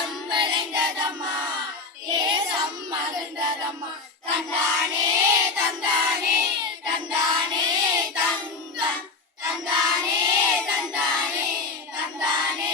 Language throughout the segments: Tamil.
தேசம் விளைந்ததம்மா தேசம் மகிழ்ந்ததம்மா தந்தானே தந்தானே தந்தானே தங்கம் தந்தானே தந்தானே தந்தானே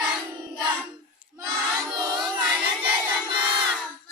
தங்கம் மாங்கோ மணந்ததம்மா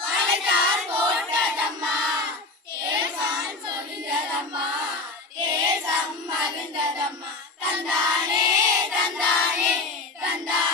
மலைத்தார் போட்டதம்மா தேசம் சொரிந்ததம்மா தேசம் மகிழ்ந்ததம்மா தந்தானே தந்தானே தந்தானே